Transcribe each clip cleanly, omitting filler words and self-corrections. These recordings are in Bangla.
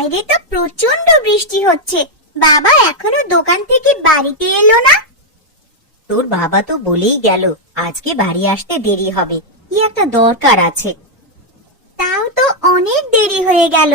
বাইরে তো প্রচন্ড বৃষ্টি হচ্ছে, বাবা এখনো দোকান থেকে বাড়িতে এলো না। তোর বাবা তো বলেই গেল আজকে বাড়ি আসতে দেরি হবে, কি একটা দরকার আছে। তাও তো অনেক দেরি হয়ে গেল,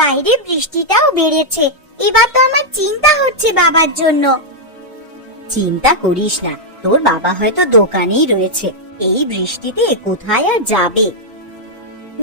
বাইরে বৃষ্টিটাও বেড়েছে, এবার তো আমার চিন্তা হচ্ছে বাবার জন্য। চিন্তা করিস না, তোর বাবা হয়তো দোকানেই রয়েছে, এই বৃষ্টিতে কোথায় আর যাবে।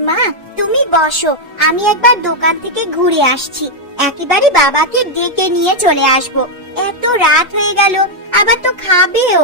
মা তুমি বসো, আমি একবার দোকান থেকে ঘুরে আসছি, একেবারে বাবাকে ডেকে নিয়ে চলে আসবো। এত রাত হয়ে গেল, আবার তো খাবেও।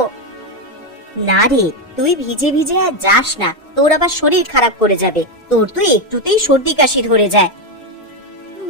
না রে, তুই ভিজে ভিজে আর যাস না, তোর আবার শরীর খারাপ করে যাবে, তোর তো একটুতেই সর্দি কাশি ধরে যায়।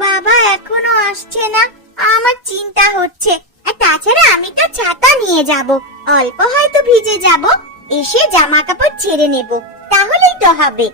বাবা এখনো আসছে না, আমার চিন্তা হচ্ছে। আর তাছাড়া আমি তো ছাতা নিয়ে যাব, অল্প হয়তো ভিজে যাব, এসে জামা কাপড় ছেড়ে নেব, তাহলেই তো হবে।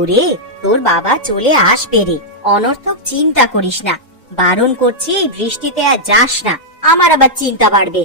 ওরে, তোর বাবা চলে আসবে রে, অনর্থক চিন্তা করিস না, বারণ করছি এই বৃষ্টিতে আর যাস না, আমার আবার চিন্তা বাড়বে।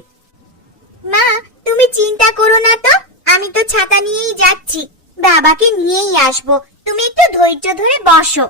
মা তুমি চিন্তা করো না তো, আমি তো ছাতা নিয়েই যাচ্ছি, বাবাকে নিয়েই আসবো, তুমি একটু ধৈর্য ধরে বসো।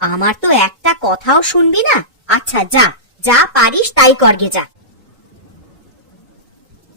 আমার তো একটা কথাও শুনবি না, আচ্ছা যা, যা পারিস তাই করগে যা।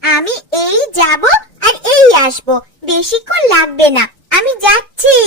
আমি এই যাব আর এই আসবো, বেশিক্ষণ লাগবে না, আমি যাচ্ছি।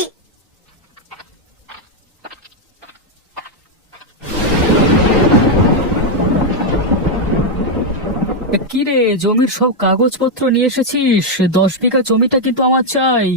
কি রে, জমির সব কাগজপত্র নিয়ে এসেছিস? 10 বিঘা জমিটা কিন্তু আমার চাই।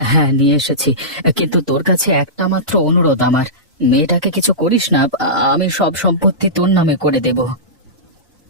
হ্যাঁ, নিয়ে এসেছি, কিন্তু তোর কাছে একটা মাত্র অনুরোধ আমার, মেয়েটাকে কিছু করিস না, আমি সব সম্পত্তি তোর নামে করে দেব।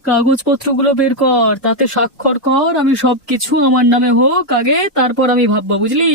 কাগজপত্রগুলো বের কর, তাতে স্বাক্ষর কর, আমি সবকিছু আমার নামে হোক আগে, তারপর আমি ভাববো, বুঝলি?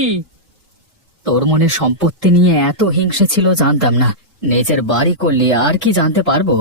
তোর মনে সম্পত্তি নিয়ে এত হিংসে ছিল জানতাম না, নিজের বাড়ি করলি আর কি জানতে পারবো।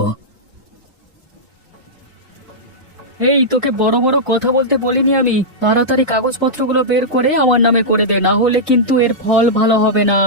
এই, তোকে বড় বড় কথা বলতে বলিনি আমি, তাড়াতাড়ি কাগজপত্রগুলো বের করে আমার নামে করে দে, না হলে কিন্তু এর ফল ভালো হবে না।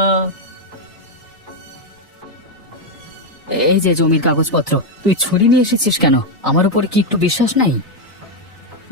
এই যে জমির কাগজপত্র, তুই ছুরি নিয়ে এসেছিস কেন? আমার উপর কি একটু বিশ্বাস নাই?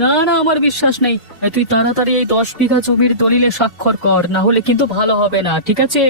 না না, আমার বিশ্বাস নেই, তুই তাড়াতাড়ি এই 10 বিঘা জমির দলিলে স্বাক্ষর কর, না হলে কিন্তু ভালো হবে না, ঠিক আছে?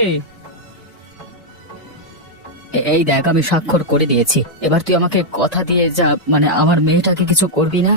এই দেখ, আমি স্বাক্ষর করে দিয়েছি, এবার তুই আমাকে কথা দিয়ে যা, মানে আমার মেয়েটাকে কিছু করবি না।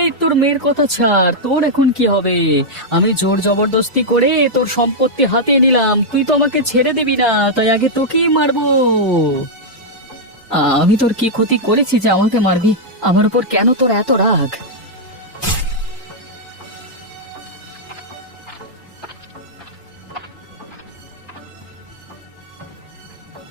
এই, তোর মেয়ের কথা ছাড়, তোর এখন কি হবে? আমি জোর জবরদস্তি করে তোর সম্পত্তি হাতিয়ে নিলাম, তুই তো আমাকে ছেড়ে দিবি না, তাই আগে তোকেই মারবো। আমি তোর কি ক্ষতি করেছি যে আমাকে মারবি? আমার উপর কেন তোর এত রাগ?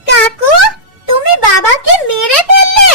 কাকু তুমি বাবাকে মেরে ফেললে?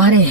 মানে,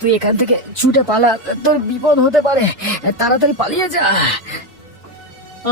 তুই এখান থেকে ছুটে পালা, তোর বিপদ হতে পারে, তাড়াতাড়ি পালিয়ে যা।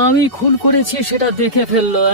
আমি খুন করেছি সেটা দেখে ফেললো,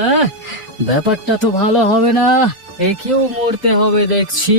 ব্যাপারটা তো ভালো হবে না, একেও মরতে হবে দেখছি।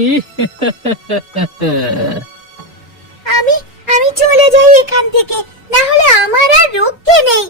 আমি আমি চলে যাই এখান থেকে, না হলে আমার আর রক্ষে নেই।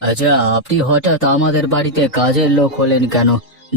আচ্ছা, আপনি হঠাৎ আমাদের বাড়িতে কাজের লোক হলেন কেন?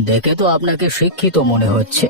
দেখে তো আপনাকে শিক্ষিত মনে হচ্ছে।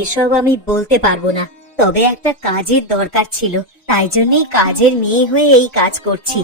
এসব আমি বলতে পারবো না, তবে একটা কাজের দরকার ছিল, তাই জন্যই কাজের মেয়ে হয়ে এই কাজ করছি।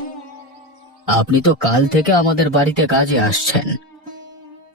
আপনি তো কাল থেকে আমাদের বাড়িতে কাজে আসছেন।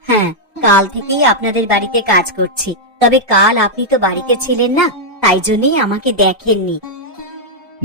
হ্যাঁ, কাল থেকেই আপনাদের বাড়িতে কাজ করছি, তবে কাল আপনি তো বাড়িতে ছিলেন না, তাই জন্যই আমাকে দেখেননি।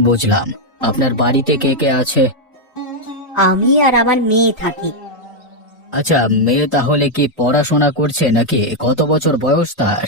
বুঝলাম। আপনার বাড়িতে কে কে আছে? আমি আর আমার মেয়ে থাকি। আচ্ছা, মেয়ে তাহলে কি পড়াশোনা করছে নাকি? কত বছর বয়স তার?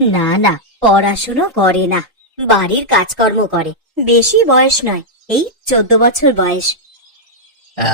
না না, পড়াশুনো করে না, বাড়ির কাজকর্ম করে, বেশি বয়স নয়, এই 14 বছর বয়স।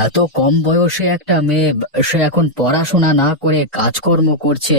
এত কম বয়সে একটা মেয়ে, সে এখন পড়াশোনা না করে কাজকর্ম করছে,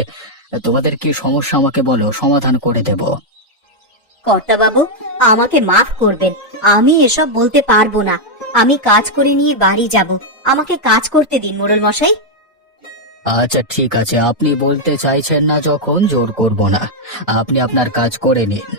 তোমাদের কি সমস্যা আমাকে বলো, সমাধান করে দেব। কর্তাবাবু আমাকে মাফ করবেন, আমি এসব বলতে পারবো না, আমি কাজ করে নিয়ে বাড়ি যাব, আমাকে কাজ করতে দিন মোড়ল মশাই। আচ্ছা ঠিক আছে, আপনি বলতে চাইছেন না যখন, জোর করব না, আপনি আপনার কাজ করে নিন।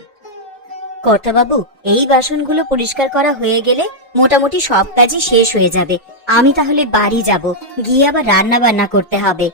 কর্তাবাবু এই বাসনগুলো পরিষ্কার করা হয়ে গেলে মোটামুটি সব কাজই শেষ হয়ে যাবে, আমি তাহলে বাড়ি যাব, গিয়ে আবার রান্না বান্না করতে হবে।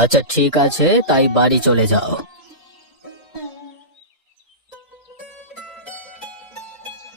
আচ্ছা ঠিক আছে, তাই বাড়ি চলে যাও।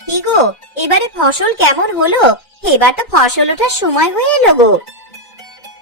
কি গো, এবারে ফসল কেমন হলো? এবার তো ফসল ওঠার সময় হয়ে এলো গো।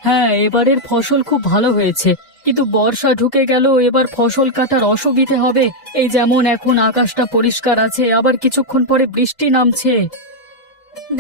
হ্যাঁ, এবারের ফসল খুব ভালো হয়েছে, কিন্তু বর্ষা ঢুকে গেল, এবার ফসল কাটার অসুবিধে হবে। এই যেমন এখন আকাশটা পরিষ্কার আছে, আবার কিছুক্ষণ পরে বৃষ্টি নামছে।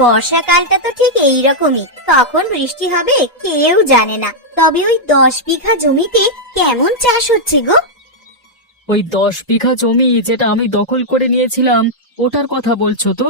বর্ষাকালটা তো ঠিক এইরকমই, কখন বৃষ্টি হবে কেউ জানে না। তবে ওই 10 বিঘা জমিতে কেমন চাষ হচ্ছে গো? ওই 10 বিঘা জমি যেটা আমি দখল করে নিয়েছিলাম, ওটার কথা বলছো তো?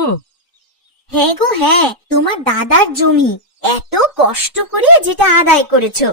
হ্যাঁ গো হ্যাঁ, তোমার দাদার জমি, এত কষ্ট করে যেটা আদায় করেছো।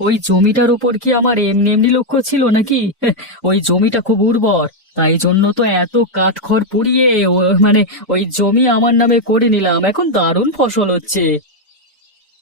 ওই জমিটার উপর কি আমার এমনি এমনি লক্ষ্য ছিল নাকি? ওই জমিটা খুব উর্বর, তাই জন্য তো এত কাঠখড় পুড়িয়ে মানে ওই জমি আমার নামে করে নিলাম, এখন দারুণ ফসল হচ্ছে।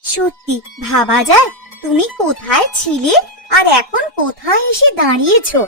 সত্যি ভাবা যায়, তুমি কোথায় ছিলে আর এখন কোথায় এসে দাঁড়িয়েছো।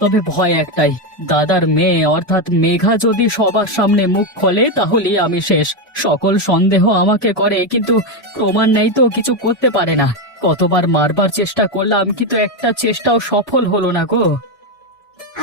তবে ভয় একটাই, দাদার মেয়ে অর্থাৎ মেঘা যদি সবার সামনে মুখ খোলে তাহলেই আমি শেষ। সকল সন্দেহ আমাকে করে, কিন্তু প্রমাণ নেই তো কিছু করতে পারে না। কতবার মারবার চেষ্টা করলাম, কিন্তু একটা চেষ্টাও সফল হলো না গো।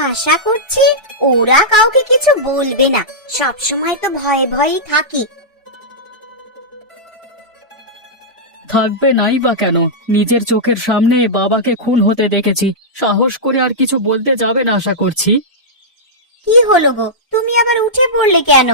আশা করছি ওরা কাউকে কিছু বলবে না, সব সময় তো ভয়ে ভয়েই থাকি। থাকবে নাই বা কেন, নিজের চোখের সামনে বাবাকে খুন হতে দেখেছি, সাহস করে আর কিছু বলতে যাবে না আশা করছি। কি হলো গো, তুমি আবার উঠে পড়লে কেন?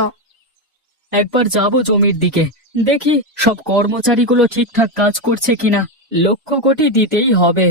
একবার যাব জমির দিকে, দেখি সব কর্মচারীগুলো ঠিকঠাক কাজ করছে কিনা। লক্ষ্য কোটি দিতেই হবে।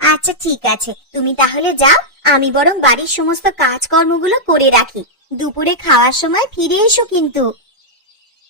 আচ্ছা ঠিক আছে, তুমি তাহলে যাও, আমি বরং বাড়ির সমস্ত কাজকর্মগুলো করে রাখি। দুপুরে খাওয়ার সময় ফিরে এসো কিন্তু।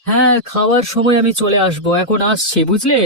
হ্যাঁ, খাওয়ার সময় আমি চলে আসবো, এখন আসছি বুঝলে।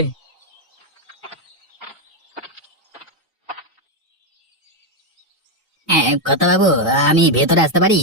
হ্যাঁ কথা বাবু, আমি ভেতরে আসতে পারি?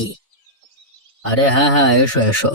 আরে হ্যাঁ হ্যাঁ, এসো এসো।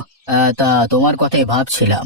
তা তোমার কথাই ভাবছিলাম।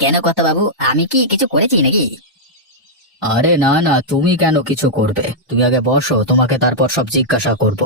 কেন কথা বাবু, আমি কি কিছু করেছি নাকি? আরে না না, তুমি কেন কিছু করবে? তুমি আগে বসো, তোমাকে তারপর সব জিজ্ঞাসা করব।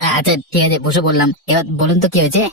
আচ্ছা ঠিক আছে, বসে বললাম, এবার বলুন তো কি হয়েছে।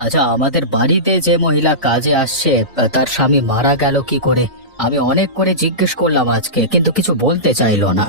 আচ্ছা, আমাদের বাড়িতে যে মহিলা কাজে আসছে, তার স্বামী মারা গেল কি করে? আমি অনেক করে জিজ্ঞেস করলাম আজকে, কিন্তু কিছু বলতে চাইলো না।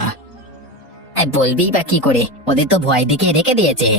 বলবি বা কি করে, ওদের তো ভয় দেখিয়ে রেখে দিয়েছে।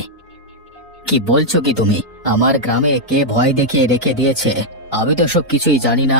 কি বলছো কি তুমি? আমার গ্রামে কে ভয় দেখিয়ে রেখে দিয়েছে? আমি তো সব কিছুই জানি না।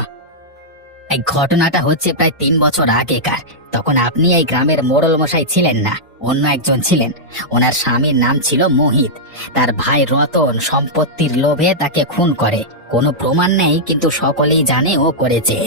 এই ঘটনাটা হচ্ছে প্রায় 3 বছর আগেকার। তখন আপনি এই গ্রামের মোড়ল মশাই ছিলেন না, অন্য একজন ছিলেন। ওনার স্বামীর নাম ছিল মোহিত। তার ভাই রতন সম্পত্তির লোভে তাকে খুন করে। কোনো প্রমাণ নেই, কিন্তু সকলেই জানে ও করেছে।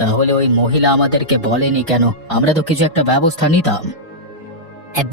তাহলে ওই মহিলা আমাদেরকে বলেনি কেন? আমরা তো কিছু একটা ব্যবস্থা নিতাম।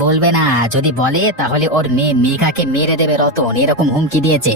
বলবে না, যদি বলে তাহলে ওর মেয়ে মেঘাকে মেরে দেবে রতন, এরকম হুমকি দিয়েছে।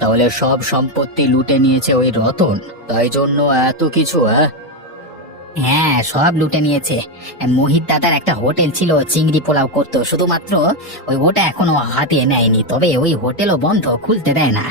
তাহলে সব সম্পত্তি লুটে নিয়েছে ওই রতন, তাই জন্য এত কিছু? হ্যাঁ, সব লুটে নিয়েছে। মোহিত দাদার একটা হোটেল ছিল, চিংড়ি পোলাও করতো, শুধুমাত্র ওটা এখনো হাতে নেয়নি। তবে ওই হোটেলও বন্ধ, খুলতে দেয় না।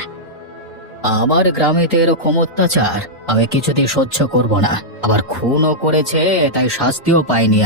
আমার গ্রামে তো এরকম অত্যাচার আমি কিছুতেই সহ্য করব না। আবার খুনও করেছে, তাই শাস্তিও পাইনি।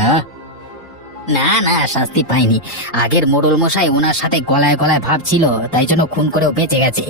না না, শাস্তি পাইনি। আগের মোড়ল মশাই ওনার সাথে গলায় গলায় ভাব ছিল, তাই জন্য খুন করেও বেঁচে গেছে।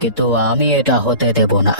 কিন্তু আমি এটা হতে দেব না।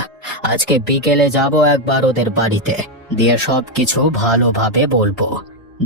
আজকে বিকেলে যাব একবার ওদের বাড়িতে, দিয়ে সবকিছু ভালোভাবে বলবো।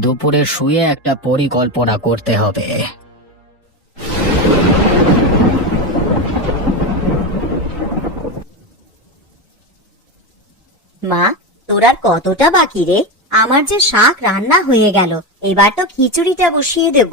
দুপুরে শুয়ে একটা পরিকল্পনা করতে হবে। মা, তোর আর কতটা বাকি রে? আমার যে শাক রান্না হয়ে গেল, এবার তো খিচুড়িটা বসিয়ে দেব।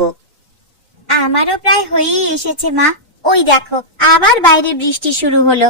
আমারও প্রায় হয়েই এসেছে মা। ওই দেখো, আবার বাইরে বৃষ্টি শুরু হলো।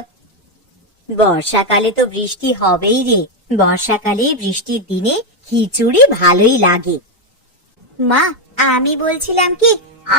বর্ষাকালে তো বৃষ্টি হবেই রে। বর্ষাকালে বৃষ্টির দিনে খিচুড়ি ভালোই লাগে। মা, আমি বলছিলাম কি,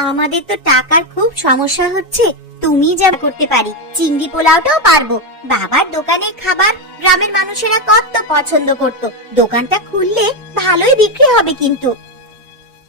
আমাদের তো টাকার খুব সমস্যা হচ্ছে। তুমি যা করতে পারি, চিংড়ি পোলাওটাও পারবো। বাবার দোকানের খাবার গ্রামের মানুষেরা কত পছন্দ করত। দোকানটা খুললে ভালোই বিক্রি হবে কিন্তু।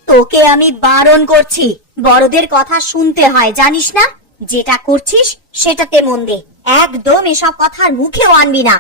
তোকে আমি বারণ করছি, বড়দের কথা শুনতে হয় জানিস না? যেটা করছিস সেটাতে মন দে, একদম এসব কথার মুখেও আনবি না।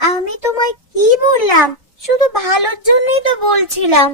আমি তোমায় কি বললাম? শুধু ভালোর জন্যই তো বলছিলাম।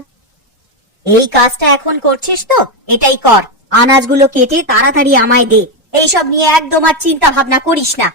এই কাজটা এখন করছিস তো, এটাই কর। আনাজগুলো কেটে তাড়াতাড়ি আমায় দে। এইসব নিয়ে একদম আর চিন্তা ভাবনা করিস না।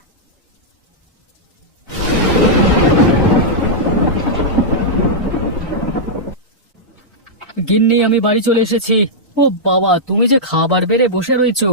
গিন্নি আমি বাড়ি চলে এসেছি। ও বাবা, তুমি যে খাবার বেড়ে বসে রয়েছো।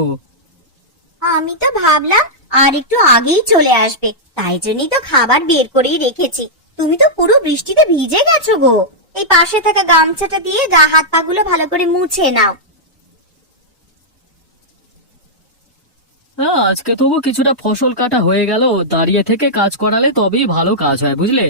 আমি তো ভাবলাম আর একটু আগেই চলে আসবে, তাই জন্যই তো খাবার বের করেই রেখেছি। তুমি তো পুরো বৃষ্টিতে ভিজে গেছো গো। এই পাশে থাকা গামছাটা দিয়ে গা হাত পা গুলো ভালো করে মুছে নাও। হ্যাঁ, আজকে তবু কিছুটা ফসল কাটা হয়ে গেল। দাঁড়িয়ে থেকে কাজ করালে তবেই ভালো কাজ হয়, বুঝলে।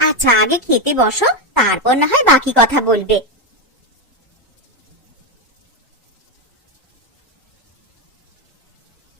আচ্ছা, আগে খেতে বসো, তারপর না হয় বাকি কথা বলবে।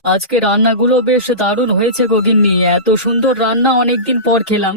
আজকে রান্নাগুলো বেশ দারুণ হয়েছে গো গিন্নি, এত সুন্দর রান্না অনেকদিন পর খেলাম।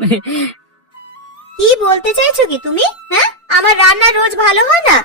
কি বলতে চাইছো কি তুমি? হ্যাঁ, আমার রান্না রোজ ভালো হয় না?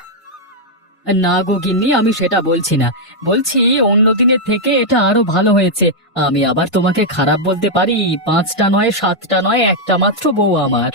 না গো গিন্নি, আমি সেটা বলছি না। বলছি অন্য দিনের থেকে এটা আরো ভালো হয়েছে। আমি আবার তোমাকে খারাপ বলতে পারি? 5টা নয়, 7টা নয়, একটা মাত্র বউ আমার।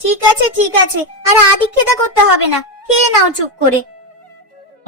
ঠিক আছে ঠিক আছে, আর আদিক্ষেতা করতে হবে না, খেয়ে নাও চুপ করে।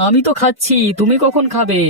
আমি তো খাচ্ছি, তুমি কখন খাবে?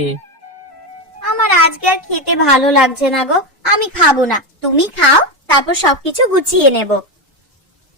আমার আজকে আর খেতে ভালো লাগছে না গো, আমি খাবো না। তুমি খাও, তারপর সবকিছু গুছিয়ে নেব।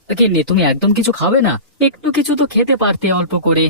গিন্নি, তুমি একদম কিছু খাবে না? একটু কিছু তো খেতে পারতে, অল্প করে।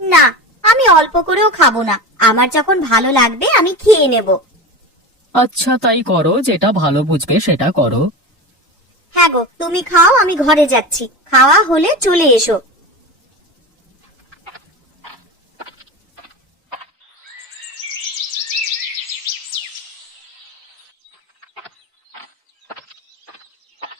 না, আমি অল্প করেও খাবো না। আমার যখন ভালো লাগবে আমি খেয়ে নেব। আচ্ছা, তাই করো, যেটা ভালো বুঝবে সেটা করো। হ্যাঁ গো, তুমি খাও, আমি ঘরে যাচ্ছি। খাওয়া হলে চলে এসো।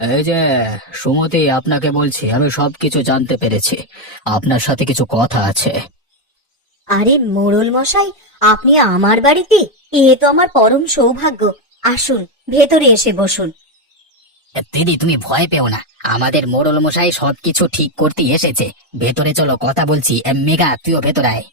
এই যে সুমতি, আপনাকে বলছি, আমি সবকিছু জানতে পেরেছি। আপনার সাথে কিছু কথা আছে। আরে মোড়ল মশাই, আপনি আমার বাড়িতে? এ তো আমার পরম সৌভাগ্য। আসুন, ভেতরে এসে বসুন। দিদি, তুমি ভয় পেও না, আমাদের মোড়ল মশাই সবকিছু ঠিক করতে এসেছে। ভেতরে চলো, কথা বলছি। মেঘা, তুইও ভেতরে আয়।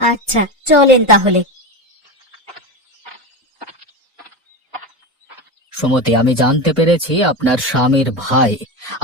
আচ্ছা, চলেন তাহলে। সুমতি, আমি জানতে পেরেছি আপনার স্বামীর ভাই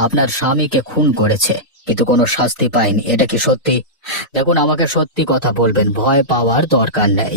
আপনার স্বামীকে খুন করেছে, কিন্তু কোনো শাস্তি পায়নি। এটা কি সত্যি? দেখুন, আমাকে সত্যি কথা বলবেন, ভয় পাওয়ার দরকার নেই।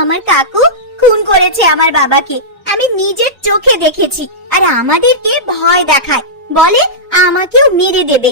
আমার কাকু খুন করেছে আমার বাবাকে, আমি নিজের চোখে দেখেছি। আর আমাদেরকে ভয় দেখায়, বলে আমাকেও মেরে দেবে।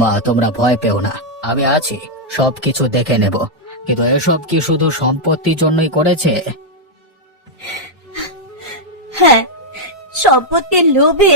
মা, তোমরা ভয় পেও না, আমি আছি, সবকিছু দেখে নেব। কিন্তু এসব কি শুধু সম্পত্তির জন্যই করেছে? হ্যাঁ, সম্পত্তির লোভে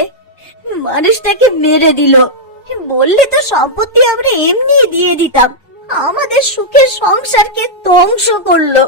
মানুষটাকে মেরে দিল। বললে তো সম্পত্তি আমরা এমনি দিয়ে দিতাম। আমাদের সুখের সংসারকে ধ্বংস করলো।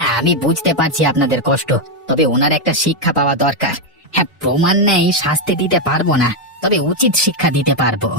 আমি বুঝতে পারছি আপনাদের কষ্ট, তবে ওনার একটা শিক্ষা পাওয়া দরকার। হ্যাঁ, প্রমাণ নেই, শাস্তি দিতে পারবো না, তবে উচিত শিক্ষা দিতে পারবো।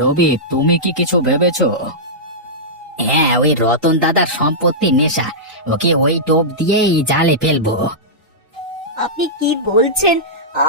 রবি, তুমি কি কিছু ভেবেছো? হ্যাঁ, ওই রতন দাদার সম্পত্তির নেশা, ওকে ওই টোপ দিয়েই জালে ফেলবো। আপনি কি বলছেন?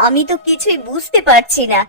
আমি তো কিছুই বুঝতে পারছি না।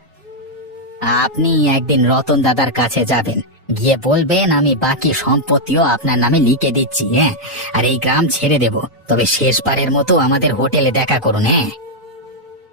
আপনি একদিন রতন দাদার কাছে যাবেন, গিয়ে বলবেন আমি বাকি সম্পত্তিও আপনার নামে লিখে দিচ্ছি। হ্যাঁ, আর এই গ্রাম ছেড়ে দেব, তবে শেষবারের মতো আমাদের হোটেলে দেখা করুন। হ্যাঁ,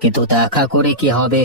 কিন্তু দেখা করে কি হবে?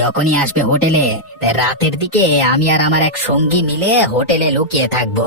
যখনই আসবে হোটেলে, তাই রাতের দিকে আমি আর আমার এক সঙ্গী মিলে হোটেলে লুকিয়ে থাকবো।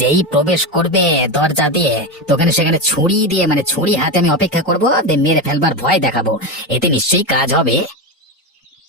যেই প্রবেশ করবে দরজা দিয়ে, তোখানে সেখানে ছুরি দিয়ে, মানে ছুরি হাতে আমি অপেক্ষা করবো, দিয়ে মেরে ফেলবার ভয় দেখাবো। এতে নিশ্চয়ই কাজ হবে।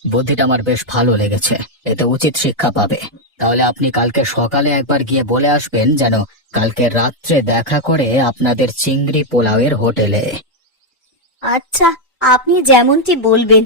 বুদ্ধিটা আমার বেশ ভালো লেগেছে, এতে উচিত শিক্ষা পাবে। তাহলে আপনি কালকে সকালে একবার গিয়ে বলে আসবেন যেন কালকে রাত্রে দেখা করে আপনাদের চিংড়ি পোলাওয়ের হোটেলে। আচ্ছা, আপনি যেমনটি বলবেন।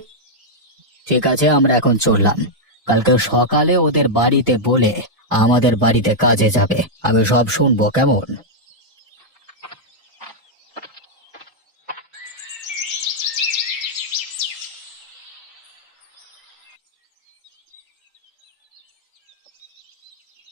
ঠিক আছে, আমরা এখন চললাম। কালকে সকালে ওদের বাড়িতে বলে আমাদের বাড়িতে কাজে যাবে, আমি সব শুনবো, কেমন?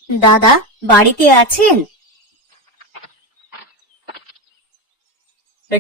দাদা, বাড়িতে আছেন?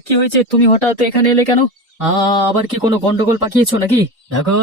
কি হয়েছে, তুমি হঠাৎ এখানে এলে কেন? আবার কি কোনো গন্ডগোল পাকিয়েছো নাকি? দেখো,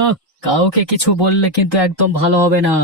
কাউকে কিছু বললে কিন্তু একদম ভালো হবে না।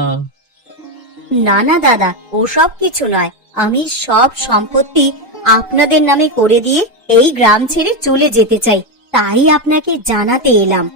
না না দাদা, ওসব কিছু নয়। আমি সব সম্পত্তি আপনাদের নামে করে দিয়ে এই গ্রাম ছেড়ে চলে যেতে চাই, তাই আপনাকে জানাতে এলাম।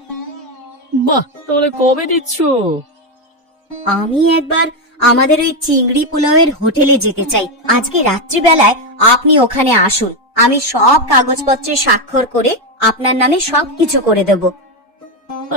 বাহ, তাহলে কবে দিচ্ছ? আমি একবার আমাদের ওই চিংড়ি পোলাওয়ের হোটেলে যেতে চাই। আজকে রাত্রিবেলায় আপনি ওখানে আসুন, আমি সব কাগজপত্রে স্বাক্ষর করে আপনার নামে সবকিছু করে দেব।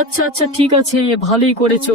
আচ্ছা আচ্ছা, ঠিক আছে, ভালোই করেছো।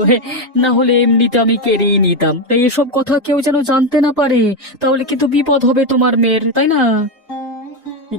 না হলে এমনিতে আমি কেড়েই নিতাম। তাই এসব কথা কেউ যেন জানতে না পারে, তাহলে কিন্তু বিপদ হবে তোমার মেয়ের, তাই না?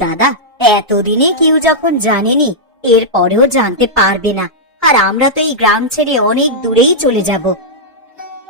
দাদা, এতদিনে কেউ যখন জানেনি, এর পরেও জানতে পারবে না। আর আমরা তো এই গ্রাম ছেড়ে অনেক দূরেই চলে যাব।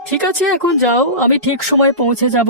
ঠিক আছে, এখন যাও, আমি ঠিক সময় পৌঁছে যাব।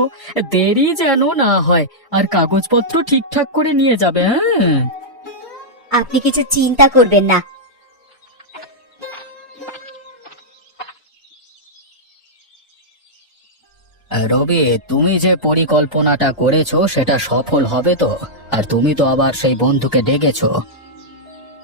দেরি যেন না হয়। আর কাগজপত্র ঠিকঠাক করে নিয়ে যাবে, হ্যাঁ? আপনি কিছু চিন্তা করবেন না। রবি, তুমি যে পরিকল্পনাটা করেছো সেটা সফল হবে তো? আর তুমি তো আবার সেই বন্ধুকে ডেকেছো।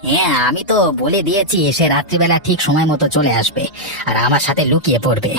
হ্যাঁ, আমি তো বলে দিয়েছি সে রাত্রিবেলা ঠিক সময় মতো চলে আসবে আর আমার সাথে লুকিয়ে পড়বে।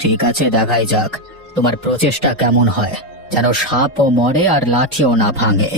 ঠিক আছে, দেখাই যাক তোমার প্রচেষ্টা কেমন হয়, যেন সাপও মরে আর লাঠিও না ভাঙে।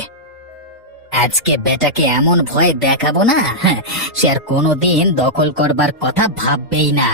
আজকে বেটাকে এমন ভয় দেখাবো না, হ্যাঁ, সে আর কোনোদিন দখল করবার কথা ভাববেই না।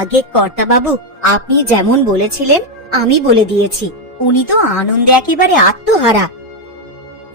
আগে কর্তা বাবু, আপনি যেমন বলেছিলেন আমি বলে দিয়েছি। উনি তো আনন্দে একেবারে আত্মহারা।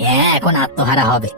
হ্যাঁ, এখন আত্মহারা হবে।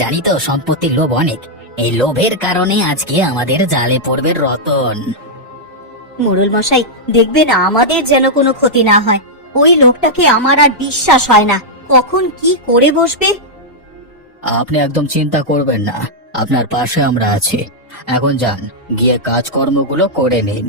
জানি তো সম্পত্তির লোভ অনেক, এই লোভের কারণে আজকে আমাদের জালে পড়বে রতন। মোড়ল মশাই, দেখবেন আমাদের যেন কোনো ক্ষতি না হয়। ওই লোকটাকে আমার আর বিশ্বাস হয় না, কখন কি করে বসবে। আপনি একদম চিন্তা করবেন না, আপনার পাশে আমরা আছি। এখন যান, গিয়ে কাজকর্মগুলো করে নিন।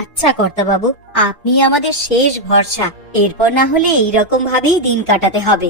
আচ্ছা কর্তা বাবু, আপনি আমাদের শেষ ভরসা। এরপর না হলে এইরকম ভাবেই দিন কাটাতে হবে।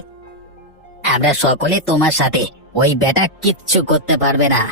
আমরা সকলে তোমার সাথে, ওই বেটা কিচ্ছু করতে পারবে না।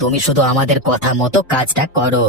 তুমি শুধু আমাদের কথা মতো কাজটা করো।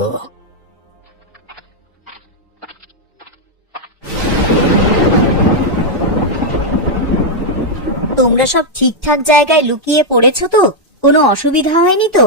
তোমরা সব ঠিকঠাক জায়গায় লুকিয়ে পড়েছো তো? কোনো অসুবিধা হয়নি তো?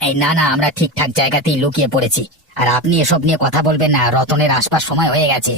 এই না না, আমরা ঠিকঠাক জায়গাতেই লুকিয়ে পড়েছি। আর আপনি এসব নিয়ে কথা বলবেন না, রতনের আসবার সময় হয়ে গেছে।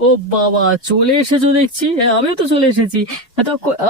ও বাবা, চলে এসেছো দেখছি। আমিও তো চলে এসেছি।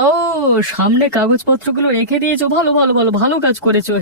ও, সামনে কাগজপত্রগুলো রেখে দিয়েছো, ভালো ভালো ভালো, ভালো কাজ করেছো।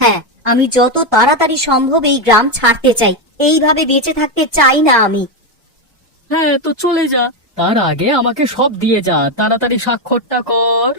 হ্যাঁ, আমি যত তাড়াতাড়ি সম্ভব এই গ্রাম ছাড়তে চাই। এইভাবে বেঁচে থাকতে চাই না আমি। হ্যাঁ, তো চলে যা। তার আগে আমাকে সব দিয়ে যা, তাড়াতাড়ি স্বাক্ষরটা কর।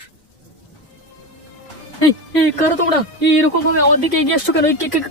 কারা তোমরা? এরকম ভাবে আমার দিকে এগিয়ে এসছো কেন?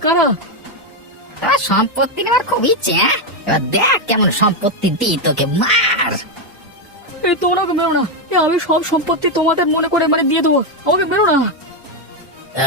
কারা? তোর সম্পত্তি নেওয়ার খুব ইচ্ছে, এবার দেখ কেমন সম্পত্তি দিই তোকে, মার। তোমরা আমাকে মেরো না। আমি সব সম্পত্তি তোমাদের মনে করে দিয়ে দেবো। আমাকে মেরো না।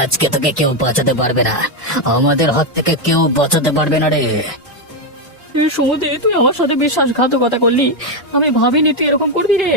আজকে তোকে কেউ বাঁচাতে পারবে না, আমাদের হাত থেকে কেউ বাঁচাতে পারবে না রে। সুমতি, তুই আমার সাথে বিশ্বাসঘাতকতা করলি। আমি ভাবিনি তুই এরকম করবি রে।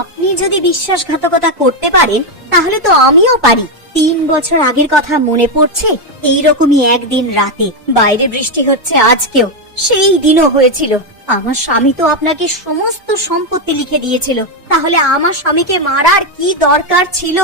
আপনি যদি বিশ্বাসঘাতকতা করতে পারেন, তাহলে তো আমিও পারি। 3 বছর আগের কথা মনে পড়ছে? এইরকমই একদিন রাতে, বাইরে বৃষ্টি হচ্ছে আজকেও, সেই দিনও হয়েছিল। আমার স্বামী তো আপনাকে সমস্ত সম্পত্তি লিখে দিয়েছিল। তাহলে আমার স্বামীকে মারার কি দরকার ছিল?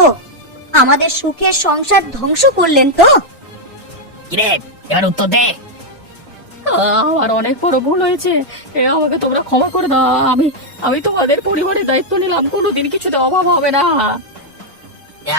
আমাদের সুখের সংসার ধ্বংস করলেন তো। কিরে, এবার উত্তর দে। আমার অনেক বড় ভুল হয়েছে। আমাকে তোমরা ক্ষমা করে দাও। আমি তোমাদের পরিবারের দায়িত্ব নিলাম, কোনোদিন কিছুতে অভাব হবে না।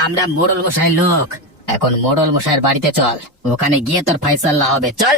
আমরা মোড়ল মশাইয়ের লোক, এখন মোড়ল মশাইয়ের বাড়িতে চল, ওখানে গিয়ে তোর ফাইসাল্লা হবে। চল।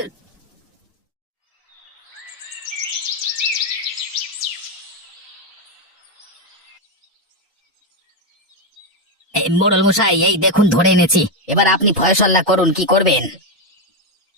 এই মোড়ল মশাই, এই দেখুন ধরে এনেছি, এবার আপনি ফয়সাল্লা করুন, কি করবেন?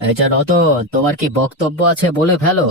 আচ্ছা রতন, তোমার কি বক্তব্য আছে বলে ফেলো,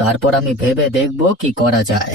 তারপর আমি ভেবে দেখবো কি করা যায়।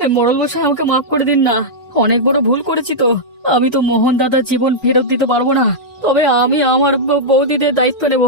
মোড়ল মশাই, আমাকে মাফ করে দিন না। অনেক বড় ভুল করেছি তো। আমি তো মোহন দাদার জীবন ফেরত দিতে পারবো না, তবে আমি আমার বৌদিদের দায়িত্ব নেব।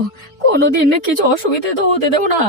কোনোদিন কিছু অসুবিধে তো হতে দেবো না।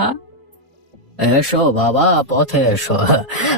এসো বাবা, পথে এসো।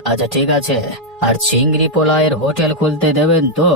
আচ্ছা ঠিক আছে, আর চিংড়ি পোলায়ের হোটেল খুলতে দেবেন তো?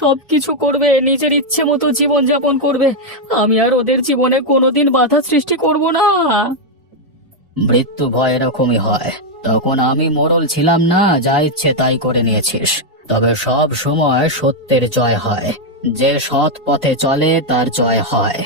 সবকিছু করবে, নিজের ইচ্ছে মতো জীবন যাপন করবে। আমি আর ওদের জীবনে কোনোদিন বাধা সৃষ্টি করব না। মৃত্যু ভয় এরকমই হয়। তখন আমি মোড়ল ছিলাম না, যা ইচ্ছে তাই করে নিয়েছিস। তবে সব সময় সত্যের জয় হয়, যে সৎ পথে চলে তার জয় হয়।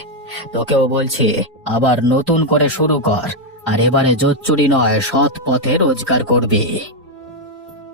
তোকেও বলছি, আবার নতুন করে শুরু কর, আর এবারে জোচ্চুরি নয়, সৎ পথে রোজগার করবি।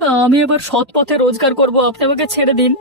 আমি এবার সৎ পথে রোজগার করব, আপনি আমাকে ছেড়ে দিন।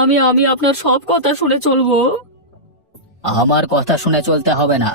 আমি আমি আপনার সব কথা শুনে চলবো। আমার কথা শুনে চলতে হবে না,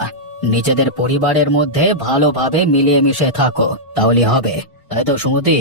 নিজেদের পরিবারের মধ্যে ভালোভাবে মিলিয়ে মিশে থাকো, তাহলে হবে। তাই তো সুমতি,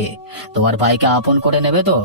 তোমার ভাইকে আপন করে নেবে তো?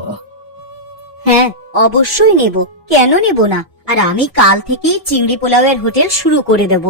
হ্যাঁ, অবশ্যই নেব, কেন নেব না। আর আমি কাল থেকেই চিংড়ি পোলাওয়ের হোটেল শুরু করে দেব।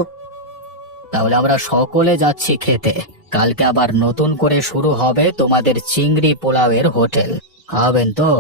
তাহলে আমরা সকলে যাচ্ছি খেতে। কালকে আবার নতুন করে শুরু হবে তোমাদের চিংড়ি পোলাওয়ের হোটেল। খাবেন তো?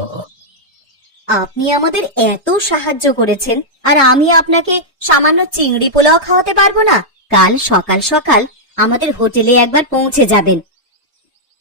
আপনি আমাদের এত সাহায্য করেছেন, আর আমি আপনাকে সামান্য চিংড়ি পোলাও খাওয়াতে পারবো না? কাল সকাল সকাল আমাদের হোটেলে একবার পৌঁছে যাবেন।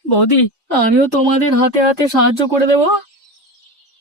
বৌদি, আমিও তোমাদের হাতে হাতে সাহায্য করে দেব।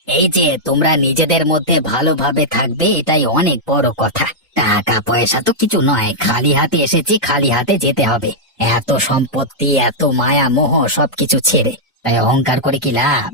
এই যে তোমরা নিজেদের মধ্যে ভালোভাবে থাকবে, এটাই অনেক বড় কথা। টাকা পয়সা তো কিছু নয়, খালি হাতে এসেছি, খালি হাতে যেতে হবে। এত সম্পত্তি, এত মায়া মোহ সবকিছু ছেড়ে তাই অহংকার করে কি লাভ?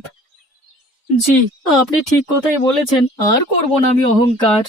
জি, আপনি ঠিক কথাই বলেছেন, আর করব না আমি অহংকার।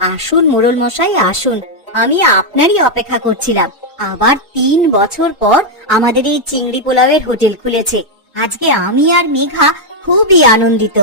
আসুন মোড়ল মশাই, আসুন। আমি আপনারই অপেক্ষা করছিলাম। আবার 3 বছর পর আমাদের এই চিংড়ি পোলাওয়ের হোটেল খুলেছে। আজকে আমি আর মেঘা খুবই আনন্দিত।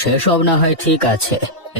সেসব না হয় ঠিক আছে,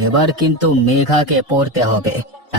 এবার কিন্তু মেঘাকে পড়তে হবে।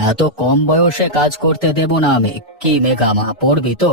এত কম বয়সে কাজ করতে দেব না আমি। কি মেঘা মা, পড়বি তো?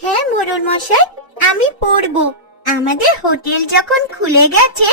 হ্যাঁ মোড়ল মশাই, আমি পড়বো। আমাদের হোটেল যখন খুলে গেছে,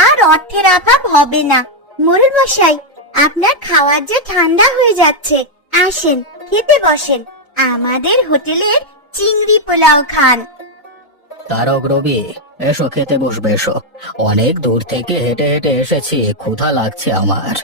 আর অর্থের অভাব হবে না। মোড়ল মশাই, আপনার খাওয়ার যে ঠান্ডা হয়ে যাচ্ছে, আসেন খেতে বসেন। আমাদের হোটেলের চিংড়ি পোলাও খান। তারক, রবি, এসো খেতে বসবে, এসো। অনেক দূর থেকে হেঁটে হেঁটে এসেছি, ক্ষুধা লাগছে আমার।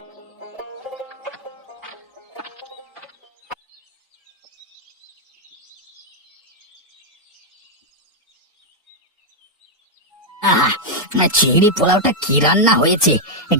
আহ, চিংড়ি পোলাওটা কি রান্না হয়েছে!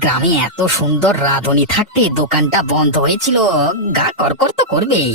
গ্রামে এত সুন্দর রাঁধুনি থাকতে দোকানটা বন্ধ হয়েছিল। গা করকর তো করবেই।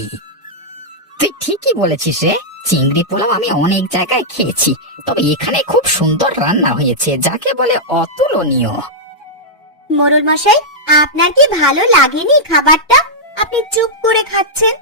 তুই ঠিকই বলেছিস রে, চিংড়ি পোলাও আমি অনেক জায়গায় খেয়েছি, তবে এখানে খুব সুন্দর রান্না হয়েছে, যাকে বলে অতুলনীয়। মোড়ল মশাই, আপনার কি ভালো লাগেনি খাবারটা? আপনি চুপ করে খাচ্ছেন।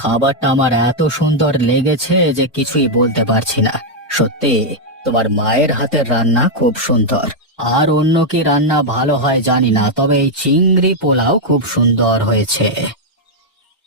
খাবারটা আমার এত সুন্দর লেগেছে যে কিছুই বলতে পারছি না। সত্যি, তোমার মায়ের হাতের রান্না খুব সুন্দর। আর অন্য কি রান্না ভালো হয় জানি না, তবে এই চিংড়ি পোলাও খুব সুন্দর হয়েছে।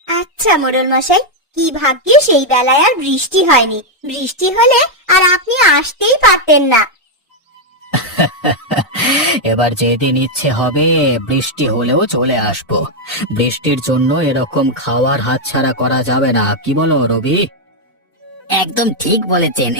আচ্ছা মোড়ল মশাই, কি ভাগ্যে সেই বেলায় আর বৃষ্টি হয়নি। বৃষ্টি হলে আর আপনি আসতেই পারতেন না। এবার যেদিন ইচ্ছে হবে বৃষ্টি হলেও চলে আসবো। বৃষ্টির জন্য এরকম খাওয়ার হাতছাড়া করা যাবে না, কি বলো রবি? একদম ঠিক বলেছেন,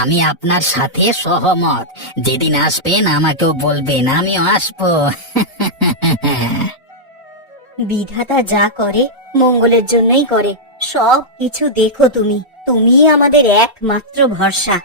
আমি আপনার সাথে সহমত। যেদিন আসবেন আমাকেও বলবেন, আমিও আসবো। বিধাতা যা করে মঙ্গলের জন্যই করে। সব কিছু দেখো তুমি, তুমিই আমাদের একমাত্র ভরসা।